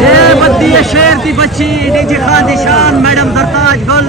ये बद्दी है शेर की बच्ची डेजी खान की शान मैडम सरताज गुल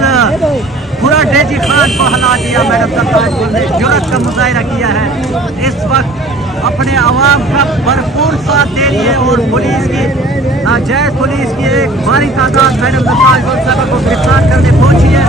पूरा डेजी खान को हला दिया। मैडम सरताज गुल ने जुर्रत का मुजाहिरा किया है, इस वक्त अपने आवाम का भरपूर साथ दे रही है और पुलिस की नाजायज पुलिस की एक भारी तादाद मैडम सरताज गुल साहब को गिरफ्तार करने पहुंची है।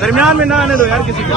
दरमियान में ना आने दो यार किसी को।